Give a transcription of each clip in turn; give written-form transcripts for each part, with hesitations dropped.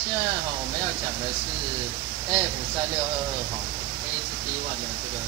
现在我们要讲的是 AF3622ASD1的这个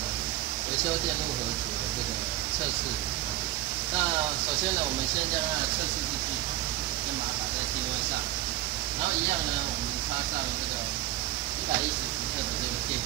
维修电路盒组的这个测试。那首先呢，我们先将它的测试日记先把它摆在定位上，然后一样呢，我们插上这个110伏特的这个电源。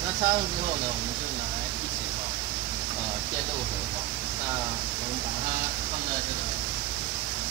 那插上之后呢，我们就拿来一起电路盒那我们把它放在这个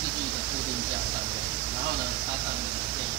视距的固定架上面，然后呢插上这个电源。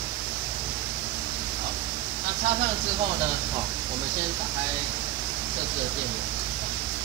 好，那插上之后呢，我们先打开测试的电源，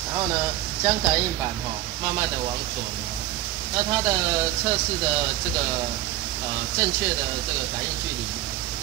然后呢将感应板慢慢的往左挪。那它的测试的这个正确的这个感应距离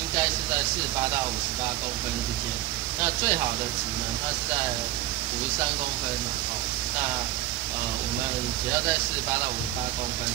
应该是在48到58公分之间。那最好的值呢，它是在53公分那我们只要在48到58公分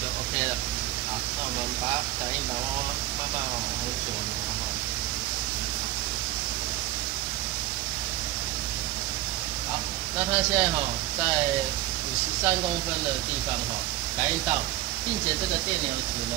就 OK 了。好，那我们把感应板慢慢往左挪好，那它现在在53公分的地方感应到，并且这个电流值呢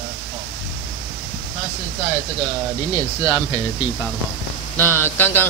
它是在这个0.4安培的地方那刚刚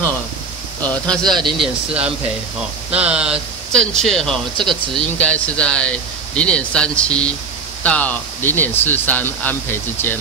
它是在0.4安培那正确这个值应该是在0.37到0.43安培之间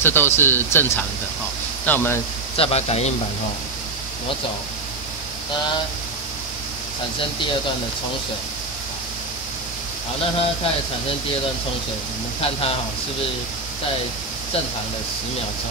这都是正常的那我们再把感应板挪走，让它产生第二段的冲水。好，那它开始产生第二段冲水，我们看它是不是在正常的10秒钟。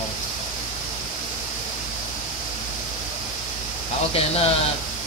好 ，OK， 那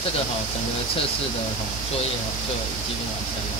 这个整个测试的作业就已经完成了。